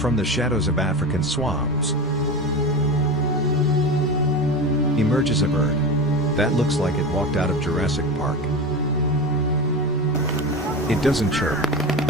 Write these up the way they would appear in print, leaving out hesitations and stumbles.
From the shadows of African swamps emerges a bird that looks like it walked out of Jurassic Park. It doesn't chirp.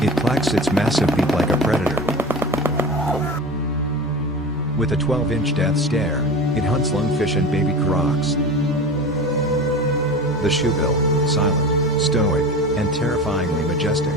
It clacks its massive beak like a predator. With a 12-inch death stare, it hunts lungfish and baby crocs. The shoebill, silent, stoic, and terrifyingly majestic.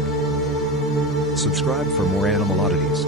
Subscribe for more animal oddities.